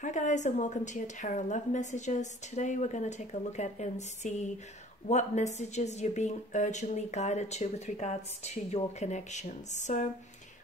Hi guys, and welcome to your tarot love messages. Today we're going to take a look at and see what messages you're being urgently guided to with regards to your connections. So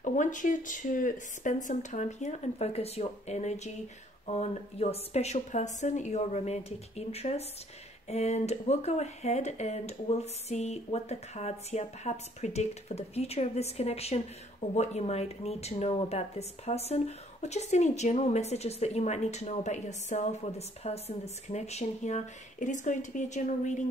I want you to spend some time here and focus your energy on your special person, your romantic interest, and we'll go ahead and we'll see what the cards here perhaps predict for the future of this connection, or what you might need to know about this person, or just any general messages that you might need to know about yourself or this person, this connection here. It is going to be a general reading,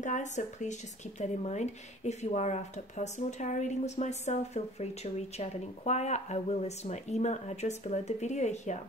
guys, so please just keep that in mind. If you are after a personal tarot reading with myself, feel free to reach out and inquire. I will list my email address below the video here.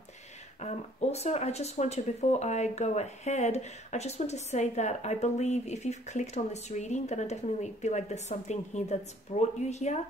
Also, I just want to, before I go ahead, I just want to say that I believe if you've clicked on this reading, then I definitely feel like there's something here that's brought you here.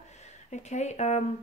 Okay, I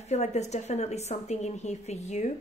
feel like there's definitely something in here for you,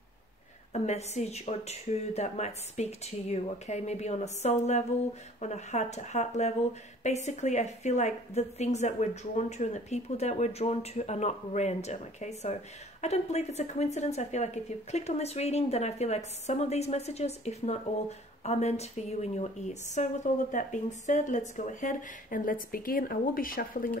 a message or two that might speak to you, okay? Maybe on a soul level, on a heart-to-heart level. Basically, I feel like the things that we're drawn to and the people that we're drawn to are not random, okay? So I don't believe it's a coincidence. I feel like if you've clicked on this reading, then I feel like some of these messages, if not all, are meant for you in your ears. So with all of that being said, let's go ahead and let's begin. I will be shuffling the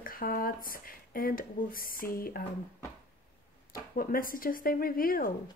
cards and we'll see what messages they reveal.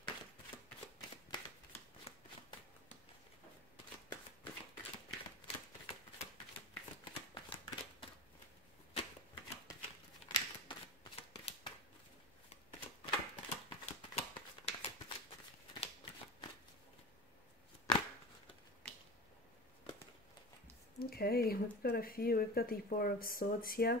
Okay, we've got a few. We've got the Four of Swords here,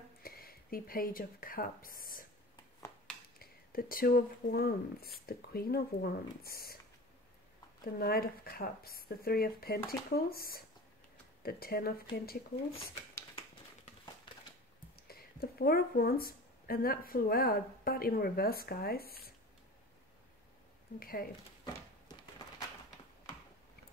the Page of Cups, the Two of Wands, the Queen of Wands, the Knight of Cups, the Three of Pentacles, the Ten of Pentacles, the Four of Wands, and that flew out, but in reverse, guys. Okay.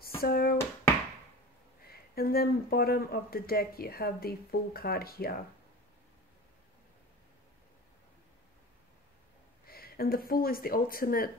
So, and then bottom of the deck you have the Fool card here. And the Fool is the ultimate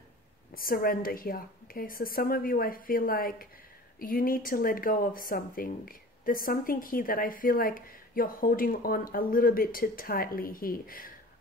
surrender here. Okay, so some of you, I feel like you need to let go of something. There's something here that I feel like you're holding on a little bit too tightly here.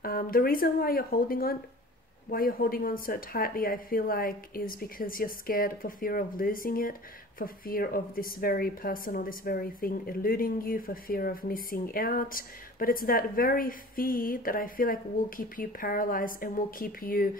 The reason why you're holding on so tightly, I feel like, is because you're scared for fear of losing it, for fear of this very person or this very thing eluding you, for fear of missing out. But it's that very fear that I feel like will keep you paralyzed and will keep you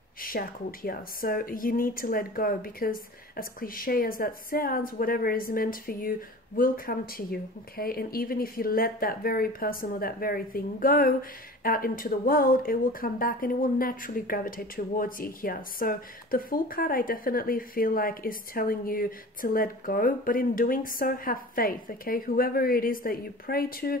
shackled here. So you need to let go, because as cliche as that sounds, whatever is meant for you will come to you, okay? And even if you let that very person or that very thing go out into the world, it will come back and it will naturally gravitate towards you here. So the Fool card, I definitely feel like, is telling you to let go, but in doing so, have faith, okay? Whoever it is that you pray to,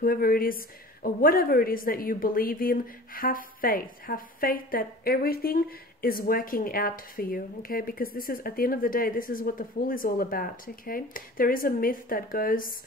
whoever it is, or whatever it is that you believe in, have faith. Have faith that everything is working out for you, okay? Because this is, at the end of the day, this is what the Fool is all about, okay? There is a myth that goes,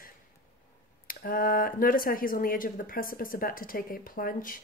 notice how he's on the edge of the precipice about to take a plunge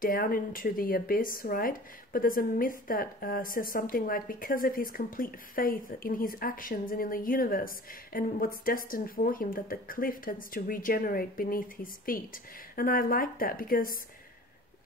down into the abyss, right? But there's a myth that says something like, because of his complete faith in his actions and in the universe and what's destined for him, that the cliff tends to regenerate beneath his feet. And I like that, because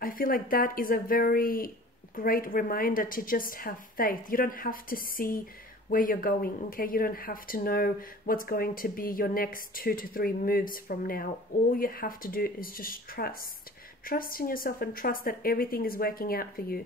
I feel like that is a very great reminder to just have faith. You don't have to see where you're going, okay? You don't have to know what's going to be your next 2 to 3 moves from now. All you have to do is just trust. Trust in yourself and trust that everything is working out for you,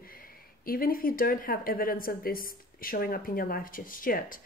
even if you don't have evidence of this showing up in your life just yet.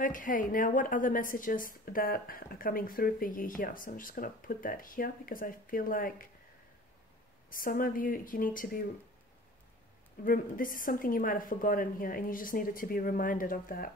Okay, now what other messages that are coming through for you here? So I'm just going to put that here, because I feel like some of you need to be, this is something you might have forgotten here, and you just needed to be reminded of that.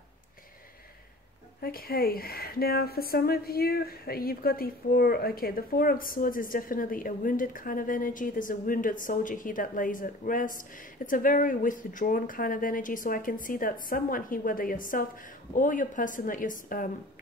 Okay, now for some of you, you've got the the Four of Swords is definitely a wounded kind of energy. There's a wounded soldier here that lays at rest. It's a very withdrawn kind of energy, so I can see that someone here, whether yourself or your person that you're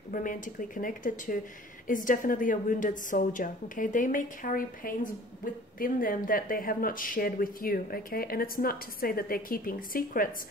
romantically connected to, is definitely a wounded soldier, okay? They may carry pains within them that they have not shared with you, okay? And it's not to say that they're keeping secrets,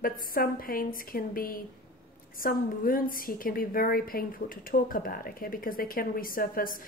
but some pains can be, some wounds here can be very painful to talk about, okay? Because they can resurface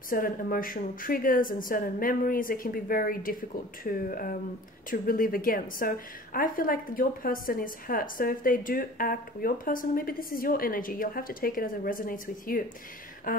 certain emotional triggers and certain memories. It can be very difficult to relive again. So I feel like your person is hurt. So if they do act, or your person, maybe this is your energy, you'll have to take it as it resonates with you.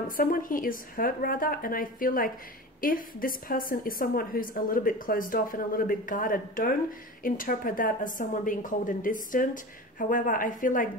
Someone here is hurt rather, and I feel like if this person is someone who's a little bit closed off and a little bit guarded, don't interpret that as someone being cold and distant. However, I feel like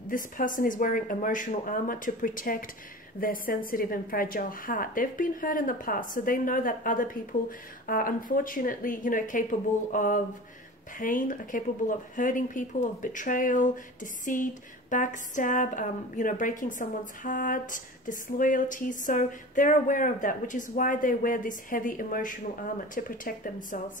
this person is wearing emotional armor to protect their sensitive and fragile heart. They've been hurt in the past, so they know that other people are unfortunately, you know, capable of pain, are capable of hurting people, of betrayal, deceit, backstab, you know, breaking someone's heart, disloyalty. So they're aware of that, which is why they wear this heavy emotional armor, to protect themselves,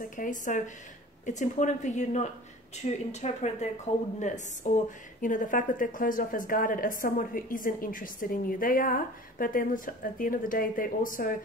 okay? So it's important for you not to interpret their coldness, or, you know, the fact that they're closed off as guarded, as someone who isn't interested in you. They are, but then at the end of the day, they also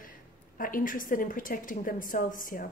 are interested in protecting themselves here.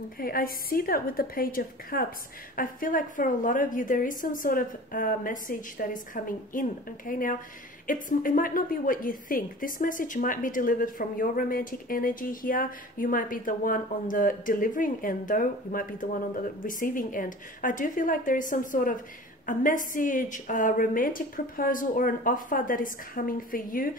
Okay, I see that with the Page of Cups. I feel like for a lot of you, there is some sort of message that is coming in, okay? Now, it might not be what you think. This message might be delivered from your romantic energy here. You might be the one on the delivering end, though. You might be the one on the receiving end. I do feel like there is some sort of a message, a romantic proposal, or an offer that is coming for you.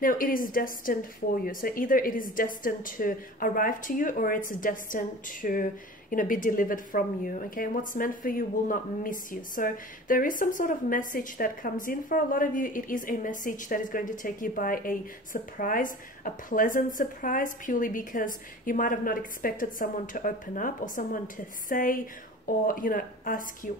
Now, it is destined for you. So either it is destined to arrive to you, or it's destined to, you know, be delivered from you, okay? And what's meant for you will not miss you. So there is some sort of message that comes in. For a lot of you, it is a message that is going to take you by a surprise, a pleasant surprise, purely because you might have not expected someone to open up, or someone to say, or, you know, ask you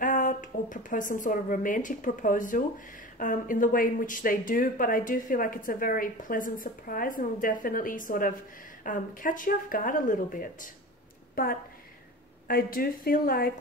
out, or propose some sort of romantic proposal in the way in which they do. But I do feel like it's a very pleasant surprise, and will definitely sort of catch you off guard a little bit. But I do feel like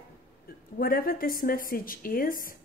whatever this message is,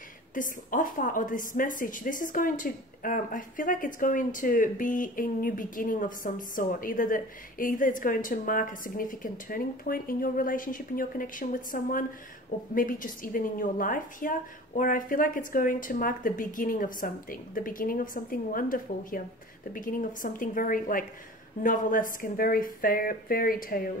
this offer or this message, this is going to, I feel like it's going to be a new beginning of some sort. Either it's going to mark a significant turning point in your relationship, in your connection with someone, or maybe just even in your life here, or I feel like it's going to mark the beginning of something wonderful here, the beginning of something very like novelesque and very fairy tale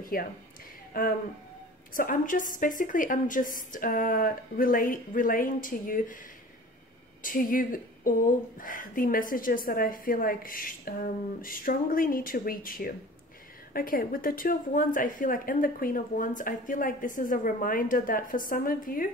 here. So I'm just relaying to you all the messages that I feel like strongly need to reach you. Okay, with the Two of Wands, I feel like, and the Queen of Wands, I feel like this is a reminder that for some of you,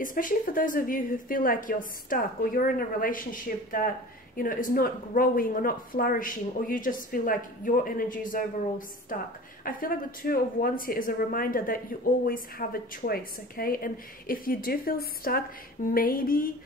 especially for those of you who feel like you're stuck, or you're in a relationship that, you know, is not growing or not flourishing, or you just feel like your energy is overall stuck, I feel like the Two of Wands here is a reminder that you always have a choice, okay? And if you do feel stuck, maybe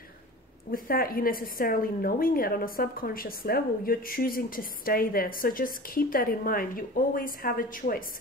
without you necessarily knowing it on a subconscious level, you're choosing to stay there. So just keep that in mind. You always have a choice.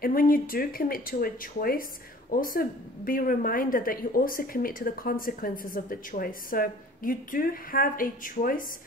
And when you do commit to a choice, also be reminded that you also commit to the consequences of the choice. So you do have a choice.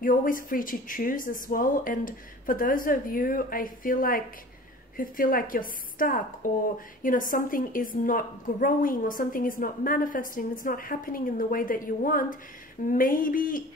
You're always free to choose as well. And for those of you, I feel like, who feel like you're stuck, or, you know, something is not growing, or something is not manifesting, it's not happening in the way that you want, maybe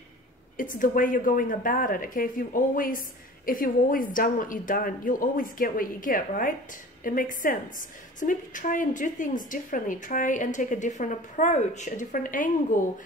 it's the way you're going about it, okay? If you've always done what you've done, you'll always get what you get, right? It makes sense. So maybe try and do things differently. Try and take a different approach, a different angle.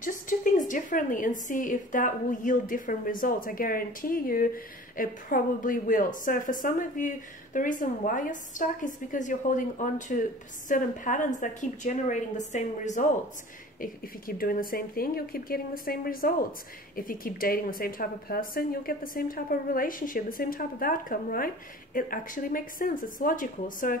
Just do things differently and see if that will yield different results. I guarantee you it probably will. So for some of you, the reason why you're stuck is because you're holding on to certain patterns that keep generating the same results. If you keep doing the same thing, you'll keep getting the same results. If you keep dating the same type of person, you'll get the same type of relationship, the same type of outcome, right? It actually makes sense. It's logical. So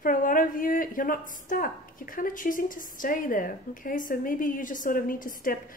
for a lot of you, you're not stuck. You're kind of choosing to stay there, okay? So maybe you just sort of need to step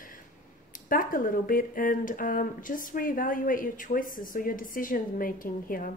back a little bit and just reevaluate your choices or your decision making here.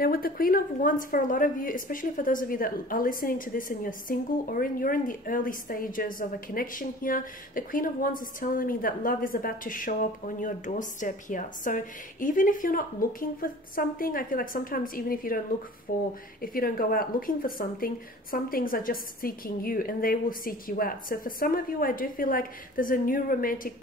Now with the Queen of Wands, for a lot of you, especially for those of you that are listening to this and you're single, or you're in the early stages of a connection here, the Queen of Wands is telling me that love is about to show up on your doorstep here. So even if you're not looking for something, I feel like sometimes even if you don't go out looking for something, some things are just seeking you and they will seek you out. So for some of you, I do feel like there's a new romantic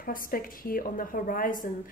prospect here on the horizon.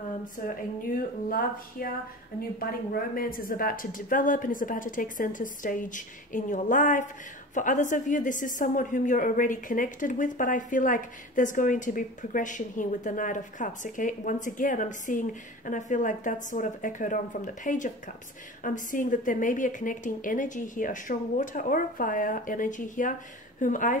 So a new love here, a new budding romance is about to develop and is about to take center stage in your life. For others of you, this is someone whom you're already connected with, but I feel like there's going to be progression here with the Knight of Cups, okay? Once again, I'm seeing, and I feel like that's sort of echoed on from the Page of Cups. I'm seeing that there may be a connecting energy here, a strong water or a fire energy here, whom I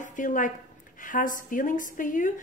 feel like has feelings for you,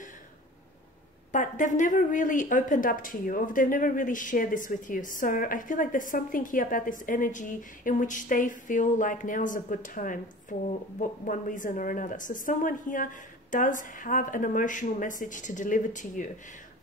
but they've never really opened up to you, or they've never really shared this with you. So I feel like there's something here about this energy in which they feel like now's a good time for one reason or another. So someone here does have an emotional message to deliver to you,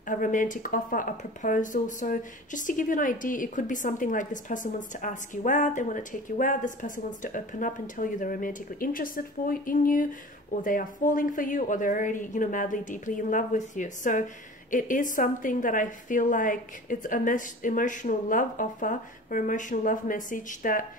a romantic offer, a proposal. So just to give you an idea, it could be something like this person wants to ask you out, they want to take you out, this person wants to open up and tell you they're romantically interested in you, or they are falling for you, or they're already, you know, madly, deeply in love with you. So it is something that I feel like it's an emotional love offer or emotional love message that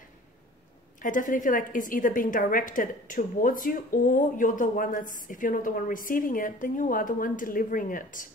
I definitely feel like is either being directed towards you, or you're the one that's, if you're not the one receiving it, then you are the one delivering it.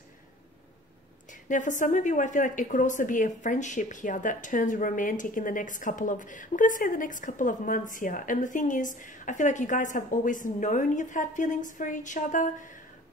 Now, for some of you, I feel like it could also be a friendship here that turns romantic in the next couple of, I'm going to say the next couple of months here. And the thing is, I feel like you guys have always known you've had feelings for each other,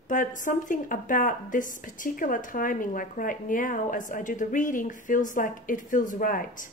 but something about this particular timing, like right now, as I do the reading, feels like it feels right.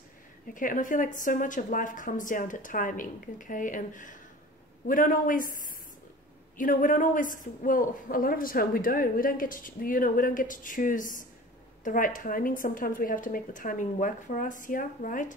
Okay, and I feel like so much of life comes down to timing, okay? And we don't always, you know, well, a lot of the time we don't get to, you know, we don't get to choose the right timing. Sometimes we have to make the timing work for us here, right?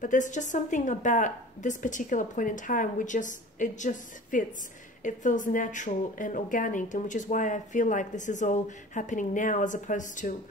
But there's just something about this particular point in time, it just fits. It feels natural and organic, and which is why I feel like this is all happening now as opposed to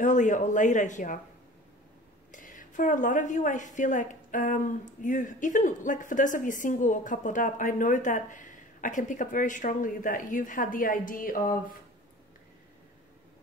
earlier or later here. For a lot of you, I feel like even like for those of you single or coupled up, I know that I can pick up very strongly that you've had the idea of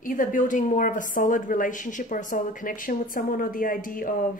either building more of a solid relationship or a solid connection with someone, or the idea of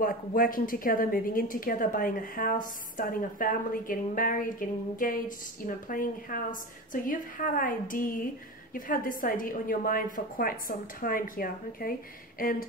like working together, moving in together, buying a house, starting a family, getting married, getting engaged, you know, playing house. So you've had this idea on your mind for quite some time here, okay? And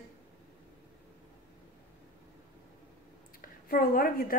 for a lot of you,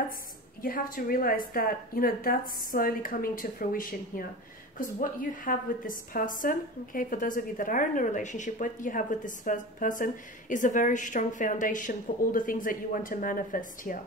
you have to realize that, you know, that's slowly coming to fruition here. Because what you have with this person, okay, for those of you that are in a relationship, what you have with this person is a very strong foundation for all the things that you want to manifest here.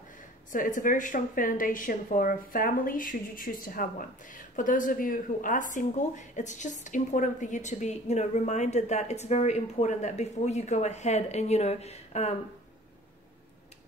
So it's a very strong foundation for a family, should you choose to have one. For those of you who are single, it's just important for you to be, you know, reminded that it's very important that before you go ahead and, you know,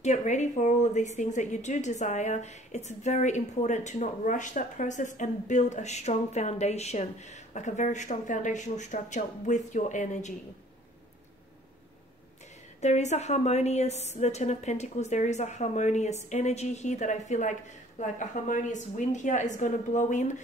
get ready for all of these things that you do desire, it's very important to not rush that process and build a strong foundation, like a very strong foundational structure with your energy. There is a harmonious, the Ten of Pentacles, there is a harmonious energy here that I feel like a harmonious wind here is going to blow in.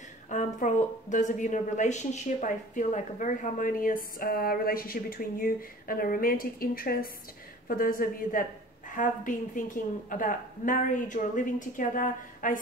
For those of you in a relationship, I feel like a very harmonious relationship between you and a romantic interest. For those of you that have been thinking about marriage or living together, I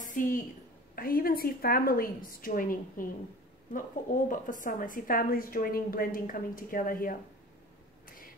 even see families joining here. Not for all, but for some. I see families joining, blending, coming together here.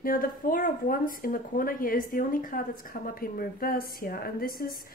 Now, the Four of Wands in the corner here is the only card that's come up in reverse here. And this is,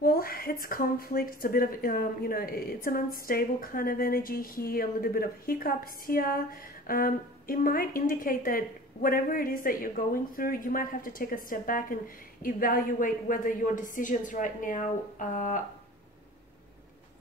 well, it's conflict. It's a bit of, you know, it's an unstable kind of energy here, a little bit of hiccups here. It might indicate that whatever it is that you're going through, you might have to take a step back and evaluate whether your decisions right now are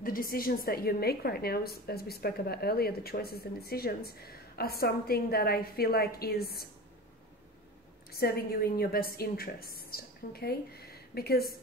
the decisions that you make right now, as we spoke about earlier, the choices and decisions are something that I feel like is serving you in your best interest, okay? Because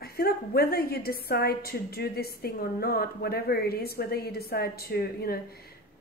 I feel like whether you decide to do this thing or not, whatever it is, whether you decide to, you know,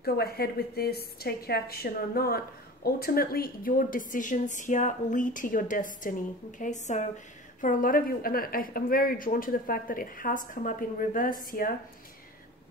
go ahead with this, take action or not, ultimately your decisions here lead to your destiny. Okay, so for a lot of you, and I'm very drawn to the fact that it has come up in reverse here,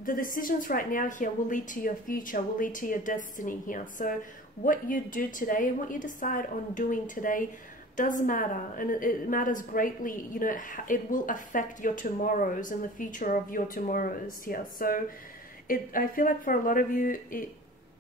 the decisions right now here will lead to your future, will lead to your destiny here. So what you do today and what you decide on doing today does matter, and it matters greatly. You know, it will affect your tomorrows and the future of your tomorrows here. So I feel like for a lot of you,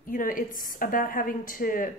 you know, it's about having to,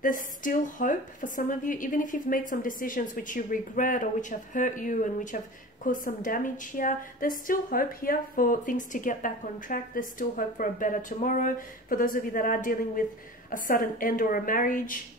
there's still hope for some of you, even if you've made some decisions which you regret or which have hurt you and which have caused some damage here. There's still hope here for things to get back on track. There's still hope for a better tomorrow. For those of you that are dealing with a sudden end or a marriage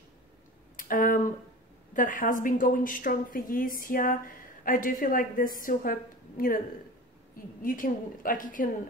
that has been going strong for years here, I do feel like there's still hope. You know, you can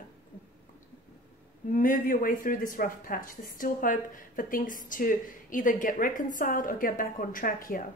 move your way through this rough patch. There's still hope for things to either get reconciled or get back on track here.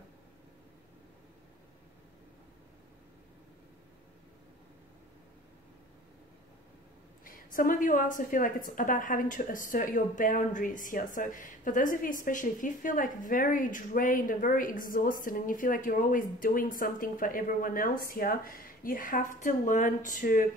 Some of you also feel like it's about having to assert your boundaries here. So for those of you, especially if you feel like very drained and very exhausted and you feel like you're always doing something for everyone else here, you have to learn to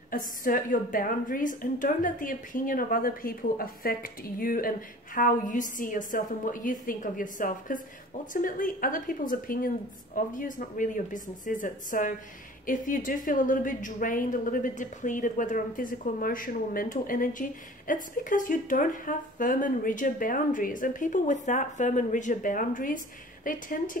assert your boundaries and don't let the opinion of other people affect you and how you see yourself and what you think of yourself, because ultimately other people's opinions of you is not really your business, is it? So if you do feel a little bit drained, a little bit depleted, whether on physical, emotional, or mental energy, it's because you don't have firm and rigid boundaries. And people without firm and rigid boundaries, they tend to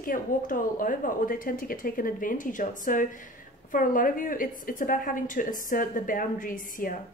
get walked all over, or they tend to get taken advantage of. So for a lot of you, it's about having to assert the boundaries here,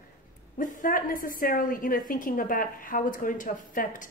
without necessarily, you know, thinking about how it's going to affect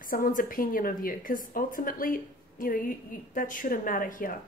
someone's opinion of you, because ultimately, you know, that shouldn't matter here.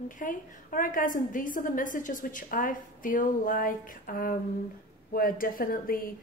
Okay, all right, guys, and these are the messages which I feel like were definitely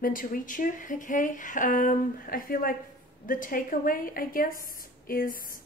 meant to reach you. Okay, I feel like the takeaway, I guess, is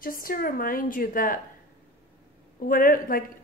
just to remind you that whatever, like,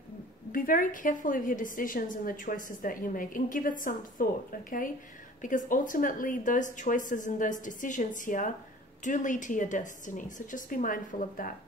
be very careful of your decisions and the choices that you make, and give it some thought. Okay, because ultimately those choices and those decisions here do lead to your destiny. So just be mindful of that.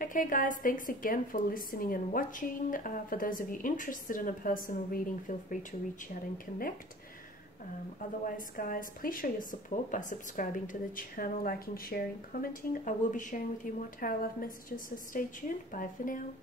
Okay, guys, thanks again for listening and watching. For those of you interested in a personal reading, feel free to reach out and connect. Otherwise, guys, please show your support by subscribing to the channel, liking, sharing, commenting. I will be sharing with you more tarot love messages, so stay tuned. Bye for now.